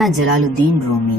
جلال الدین رومی،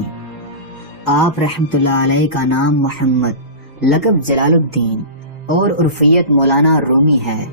آپ رحمت اللہ علیہ کا نام محمد، لقب جلال الدین اور عرفیت مولانا رومی ہے۔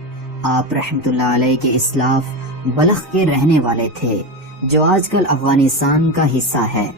آپ رحمت اللہ علیہ کے اسلاف بلخ کے رہنے والے تھے جو آج کل افغانستان کا حصہ ہے۔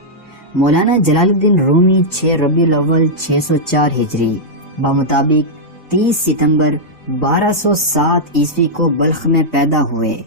مولانا جلال الدین رومی 6 ربیع الاول 604 ہجری بمطابق 30 ستمبر 1207 عیسوی کو بلخ میں پیدا ہوئے۔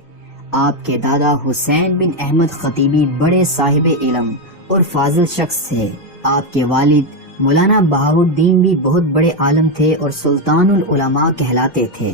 آپ کے دادا حسین بن احمد خطیبی بڑے صاحب علم اور فاضل شخص تھے۔ آپ کے والد مولانا بہاؤالدین بھی بہت بڑے عالم تھے اور سلطان العلماء کہلاتے تھے۔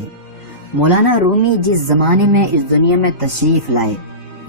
مولانا رومی جس زمانے میں اس دنیا میں تشریف لائے،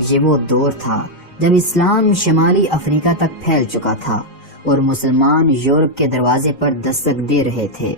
یہ وہ دور تھا جب اسلام شمالی افریقہ تک پھیل چکا تھا اور مسلمان یورپ کے دروازے پر دستک دے رہے تھے۔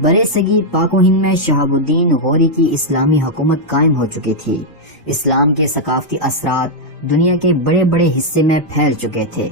برے صغیر پاک و ہند میں شہاب الدین غوری کی اسلامی حکومت قائم ہو چکی تھی۔ اسلام کے ثقافتی اثرات دنیا کے بڑے بڑے حصے میں پھیل چکے تھے،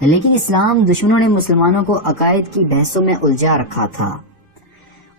لیکن اسلام دشمنوں نے مسلمانوں کو عقائد کی بحثوں میں الجھا رکھا تھا،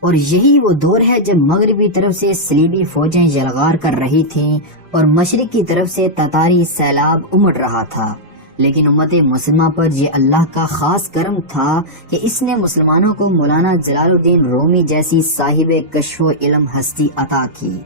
اور یہی وہ دور ہے جب مغربی طرف سے صلیبی فوجیں یلغار کر رہی تھیں اور مشرق کی طرف سے تتاری سیلاب امڑ رہا تھا۔ لیکن امت مسلمہ پر یہ اللہ کا خاص کرم تھا کہ اس نے مسلمانوں کو مولانا جلال الدین رومی جیسی صاحب کشف و علم ہستی عطا کی،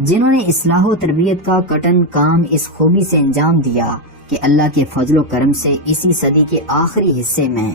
جنہوں نے اصلاح و تربیت کا کٹن کام اس خوبی سے انجام دیا کہ اللہ کے فضل و کرم سے اسی صدی کے آخری حصے میں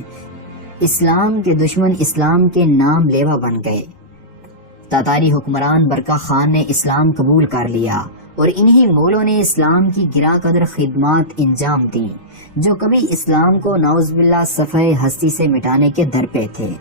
اسلام کے دشمن اسلام کے نام لیوا بن گئے۔ تاتاری حکمران برقع خان نے اسلام قبول کر لیا اور انہی مغلوں نے اسلام کی گراں قدر خدمات انجام دیں جو کبھی اسلام کو نعوذ باللہ صفحہ ہستی سے مٹانے کے در پہ تھے۔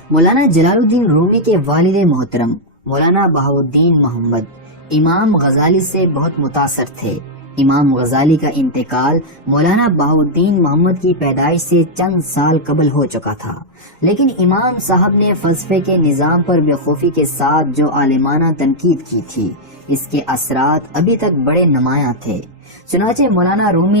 مولانا جلال الدین رومی کے والد محترم مولانا بہاؤالدین محمد امام غزالی سے بہت متاثر تھے۔ امام غزالی کا انتقال مولانا بہاؤالدین محمد کی پیدائش سے چند سال قبل ہو چکا تھا، لیکن امام صاحب نے فلسفے کے نظام پر بے خوفی کے ساتھ جو عالمانہ تنقید کی تھی، اس کے اثرات ابھی تک بڑے نمایاں تھے۔ چنانچہ مولانا رومی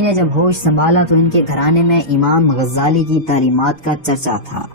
نے جب ہوش سنبھالا تو ان کے گھرانے میں امام غزالی کی تعلیمات کا چرچا تھا۔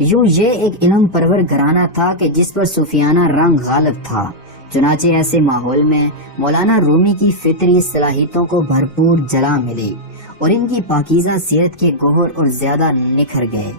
یوں یہ ایک علم پرور گھرانہ تھا کہ جس پر صوفیانہ رنگ غالب تھا۔ چنانچہ ایسے ماحول میں مولانا رومی کی فطری صلاحیتوں کو بھرپور جلا ملی اور ان کی پاکیزہ سیرت کے گوہر اور زیادہ نکھر گئے۔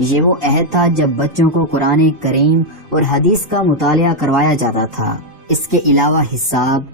یہ وہ عہد تھا جب بچوں کو قرآن کریم اور حدیث کا مطالعہ کروایا جاتا تھا۔ اس کے علاوہ حساب،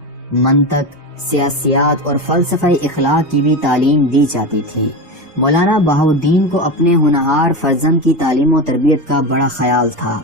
منطق، سیاسیات اور فلسفہ اخلاق کی بھی تعلیم دی جاتی تھی۔ مولانا بہاؤالدین کو اپنے ہونہار فرزند کی تعلیم و تربیت کا بڑا خیال تھا،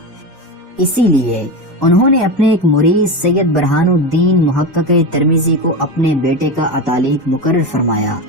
اسی لیے انہوں نے اپنے ایک مرید سید برہان الدین محقق ترمذی کو اپنے بیٹے کا اتالیق مقرر فرمایا۔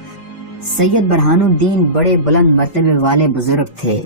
سید برہان الدین بڑے بلند مرتبے والے بزرگ تھے۔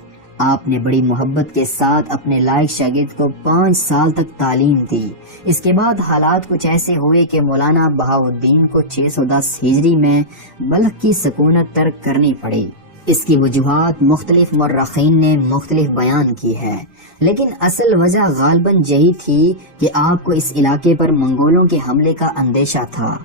آپ نے بڑی محبت کے ساتھ اپنے لائق شاگرد کو 5 سال تک تعلیم دی۔ اس کے بعد حالات کچھ ایسے ہوئے کہ مولانا بہاؤالدین کو 610 ہجری میں بلخ کی سکونت ترک کرنی پڑی۔ اس کی وجوہات مختلف مورخین نے مختلف بیان کی ہے، لیکن اصل وجہ غالباً یہی تھی کہ آپ کو اس علاقے پر منگولوں کے حملے کا اندیشہ تھا،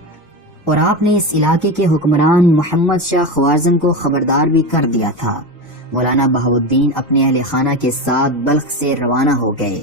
اور آپ نے اس علاقے کے حکمران محمد شاہ خوارزم کو خبردار بھی کر دیا تھا۔ مولانا بہاؤالدین اپنے اہل خانہ کے ساتھ بلخ سے روانہ ہو گئے۔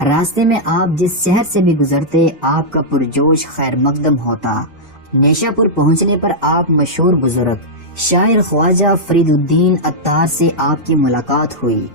راستے میں آپ جس شہر سے بھی گزرتے آپ کا پرجوش خیر مقدم ہوتا۔ نیشا پور پہنچنے پر آپ مشہور بزرگ شاعر خواجہ فرید الدین عطار سے آپ کی ملاقات ہوئی۔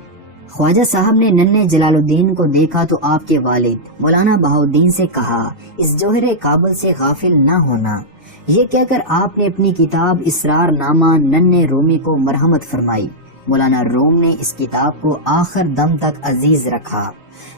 خواجہ صاحب نے ننھے جلال الدین کو دیکھا تو آپ کے والد مولانا بہاؤالدین سے کہا، اس جوہر کابل سے غافل نہ ہونا۔ یہ کہہ کر آپ نے اپنی کتاب اسرار نامہ ننھے رومی کو مرحمت فرمائی۔ مولانا روم نے اس کتاب کو آخر دم تک عزیز رکھا۔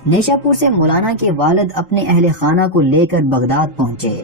نیشا پور سے مولانا کے والد اپنے اہل خانہ کو لے کر بغداد پہنچے۔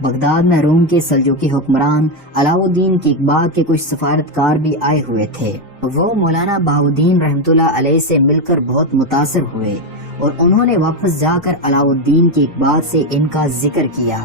بغداد میں روم کے سلجوقی حکمران علاؤ الدین کیقباد کے کچھ سفارتکار بھی آئے ہوئے تھے۔ وہ مولانا بہاؤالدین رحمت اللہ علیہ سے مل کر بہت متاثر ہوئے اور انہوں نے واپس جا کر علاؤ الدین کیقباد سے ان کا ذکر کیا۔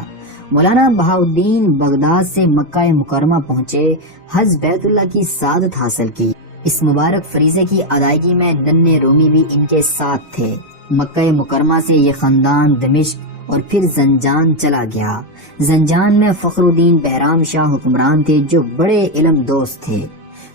مولانا بہاؤالدین بغداد سے مکہ مکرمہ پہنچے، حج بیت اللہ کی سعادت حاصل کی۔ اس مبارک فریضے کی ادائیگی میں ننھے رومی بھی ان کے ساتھ تھے۔ مکہ مکرمہ سے یہ خاندان دمشق اور پھر زنجان چلا گیا۔ زنجان میں فخر الدین بہرام شاہ حکمران تھے جو بڑے علم دوست تھے۔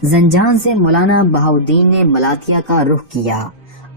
زنجان سے مولانا بہاؤالدین نے ملاتیا کا رخ کیا۔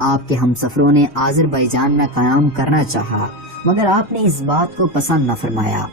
آپ کے ہمسفروں نے آذربائیجان میں قیام کرنا چاہا، مگر آپ نے اس بات کو پسند نہ فرمایا۔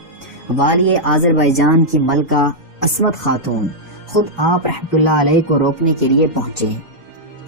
والی آذربائیجان کی ملکہ عصمت خاتون خود آپ رحمۃ اللہ علیہ کو روکنے کے لیے پہنچے۔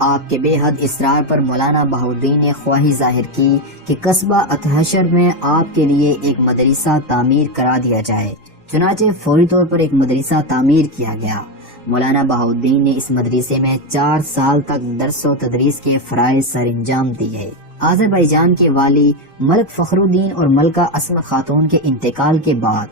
آپ کے بے حد اصرار پر مولانا بہاؤالدین نے خواہی ظاہر کی کہ قصبہ اطہشر میں آپ کے لیے ایک مدرسہ تعمیر کرا دیا جائے۔ چنانچہ فوری طور پر ایک مدرسہ تعمیر کیا گیا۔ مولانا بہاؤالدین نے اس مدرسے میں 4 سال تک درس و تدریس کے فرائض سر انجام دیے۔ آذربائیجان کے والی ملک فخر الدین اور ملکہ عصمت خاتون کے انتقال کے بعد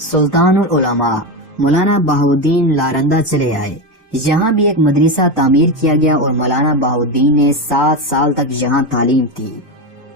سلطان العلماء مولانا بہاؤالدین لارندہ چلے آئے۔ یہاں بھی ایک مدرسہ تعمیر کیا گیا اور مولانا بہاؤالدین نے 7 سال تک یہاں تعلیم دی۔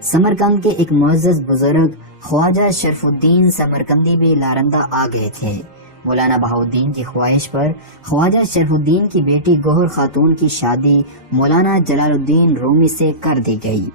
سمرقند کے ایک معزز بزرگ خواجہ شرف الدین سمرقندی بھی لارندہ آ گئے تھے۔ مولانا بہاؤالدین کی خواہش پر خواجہ شرف الدین کی بیٹی گوہر خاتون کی شادی مولانا جلال الدین رومی سے کر دی گئی۔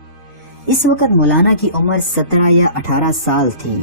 اس وقت مولانا کی عمر 17 یا 18 سال تھی۔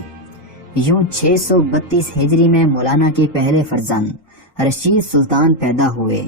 یوں 632 ہجری میں مولانا کے پہلے فرزند رشید سلطان پیدا ہوئے۔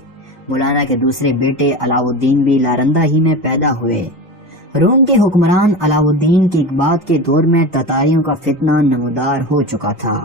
مولانا کے دوسرے بیٹے علاؤ الدین بھی لارندہ ہی میں پیدا ہوئے۔ روم کے حکمران علاؤ الدین کی اقباط کے دور میں تتاریوں کا فتنہ نمودار ہو چکا تھا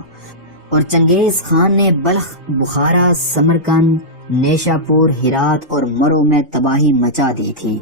اور چنگیز خان نے بلخ، بخارا، سمرقند، نیشا پور، ہرات اور مرو میں تباہی مچا دی تھی۔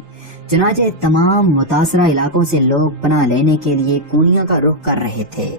چنانچہ تمام متاثرہ علاقوں سے لوگ پناہ لینے کے لیے کونیا کا رخ کر رہے تھے۔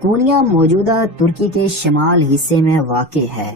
کونیا موجودہ ترکی کے شمال حصے میں واقع ہے۔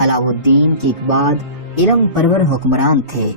علاؤ الدین کی اقباط علم پرور حکمران تھے۔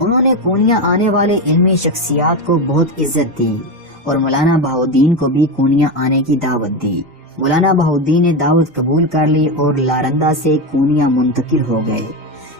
انہوں نے کونیا آنے والے علمی شخصیات کو بہت عزت دی اور مولانا بہاؤالدین کو بھی کونیا آنے کی دعوت دی۔ مولانا بہاؤالدین نے دعوت قبول کر لی اور لارندہ سے کونیا منتقل ہو گئے۔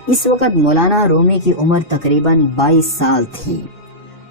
اس وقت مولانا رومی کی عمر تقریباً 22 سال تھی۔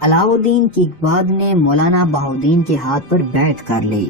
علاؤ الدین کی اقباط نے مولانا بہاؤالدین کے ہاتھ پر بیعت کر لی۔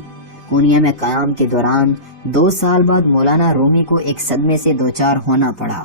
کونیا میں قیام کے دوران 2 سال بعد مولانا رومی کو ایک صدمے سے دوچار ہونا پڑا،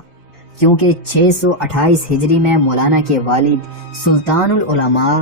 کیونکہ 628 ہجری میں مولانا کے والد سلطان العلماء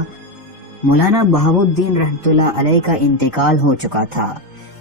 مولانا بہاؤالدین رحمۃ اللہ علیہ کا انتقال ہو چکا تھا۔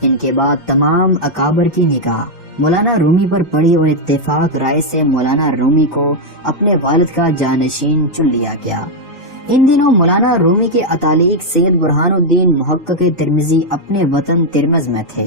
ان کے بعد تمام اکابر کی نگاہ مولانا رومی پر پڑی اور اتفاق رائے سے مولانا رومی کو اپنے والد کا جانشین چن لیا گیا۔ ان دنوں مولانا رومی کے اتالیق سید برہان الدین محقق ترمذی اپنے وطن ترمز میں تھے۔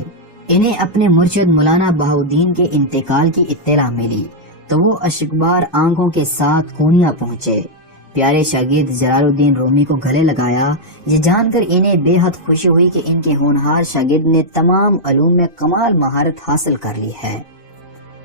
انہیں اپنے مرشد مولانا بہاؤالدین کے انتقال کی اطلاع ملی تو وہ اشکبار آنکھوں کے ساتھ کونیا پہنچے۔ پیارے شاگرد جلال الدین رومی کو گلے لگایا۔ یہ جان کر انہیں بے حد خوشی ہوئی کہ ان کے ہونہار شاگرد نے تمام علوم میں کمال مہارت حاصل کر لی ہے۔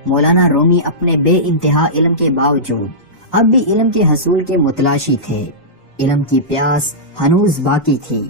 مولانا رومی اپنے بے انتہا علم کے باوجود اب بھی علم کے حصول کے متلاشی تھے۔ علم کی پیاس ہنوز باقی تھی۔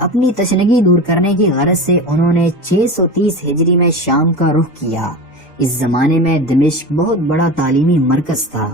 اپنی تشنگی دور کرنے کی غرض سے انہوں نے 630 ہجری میں شام کا رخ کیا۔ اس زمانے میں دمشق بہت بڑا تعلیمی مرکز تھا۔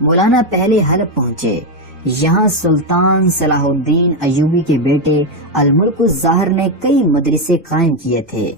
مولانا پہلے حلب پہنچے۔ یہاں سلطان صلاح الدین ایوبی کے بیٹے الملک الظاہر نے کئی مدرسے قائم کیے تھے۔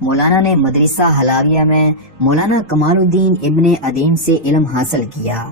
مولانا نے مدرسہ حلاویہ میں مولانا کمال الدین ابن ادیم سے علم حاصل کیا۔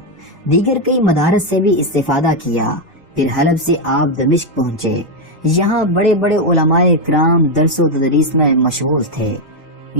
دیگر کئی مدارس سے بھی استفادہ کیا۔ پھر حلب سے آپ دمشق پہنچے۔ یہاں بڑے بڑے علماء اکرام درس و تدریس میں مشغول تھے۔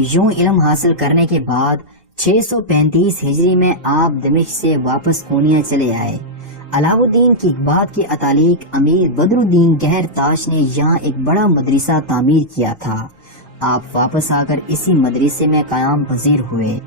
یوں علم حاصل کرنے کے بعد 635 ہجری میں آپ دمشق سے واپس کونیا چلے آئے۔ علاؤ الدین کی اقباط کے اتالیق امیر بدر الدین گہر تاش نے یہاں ایک بڑا مدرسہ تعمیر کیا تھا۔ آپ واپس آ کر اسی مدرسے میں قیام پذیر ہوئے،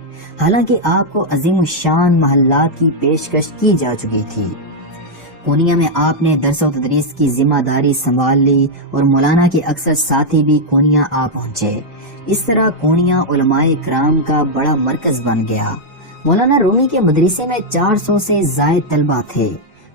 حالانکہ آپ کو عظیم الشان محلات کی پیشکش کی جا چکی تھی۔ کونیا میں آپ نے درس و تدریس کی ذمہ داری سنبھال لی اور مولانا کے اکثر ساتھی بھی کونیا آ پہنچے۔ اس طرح کونیا علماء کرام کا بڑا مرکز بن گیا۔ مولانا رومی کے مدرسے میں 400 سے زائد طلبہ تھے۔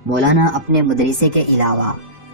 مولانا اپنے مدرسے کے علاوہ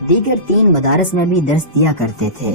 دیگر 3 مدارس میں بھی درس دیا کرتے تھے۔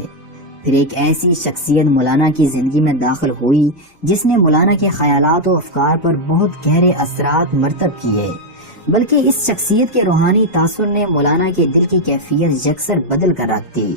پھر ایک ایسی شخصیت مولانا کی زندگی میں داخل ہوئی جس نے مولانا کے خیالات و افکار پر بہت گہرے اثرات مرتب کیے، بلکہ اس شخصیت کے روحانی تاثر نے مولانا کے دل کی کیفیت یکسر بدل کر رکھ دی۔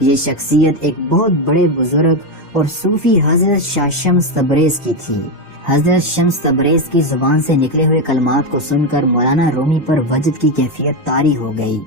یہ شخصیت ایک بہت بڑے بزرگ اور صوفی حضرت شاہ شمس تبریز کی تھی۔ حضرت شمس تبریز کی زبان سے نکلے ہوئے کلمات کو سن کر مولانا رومی پر وجد کی کیفیت طاری ہو گئی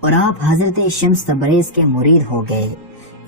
اور آپ حضرت شمس تبریز کے مرید ہو گئے۔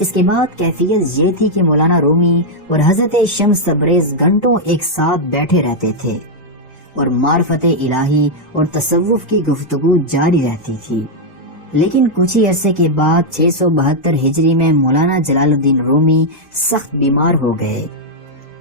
اس کے بعد کیفیت یہ تھی کہ مولانا رومی اور حضرت شمس تبریز گھنٹوں ایک ساتھ بیٹھے رہتے تھے اور معرفت الہی اور تصوف کی گفتگو جاری رہتی تھی۔ لیکن کچھ ہی عرصے کے بعد 672 ہجری میں مولانا جلال الدین رومی سخت بیمار ہو گئے۔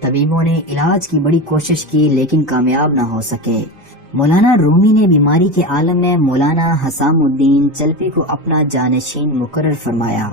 طبیبوں نے علاج کی بڑی کوشش کی لیکن کامیاب نہ ہو سکے۔ مولانا رومی نے بیماری کے عالم میں مولانا حسام الدین چلپی کو اپنا جانشین مقرر فرمایا۔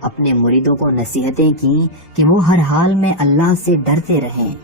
اپنے مریدوں کو نصیحتیں کی کہ وہ ہر حال میں اللہ سے ڈرتے رہیں،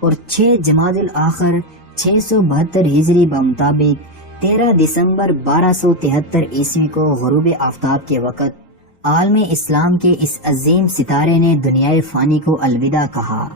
اور 6 جمادی الاخر 672 ہجری بمطابق 13 دسمبر 1273 عیسوی کو غروب آفتاب کے وقت عالم اسلام کے اس عظیم ستارے نے دنیائے فانی کو الوداع کہا۔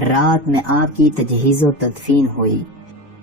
رات میں آپ کی تجہیز و تدفین ہوئی۔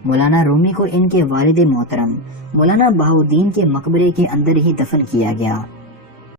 مولانا رومی کو ان کے والد محترم مولانا بہاؤالدین کے مقبرے کے اندر ہی دفن کیا گیا۔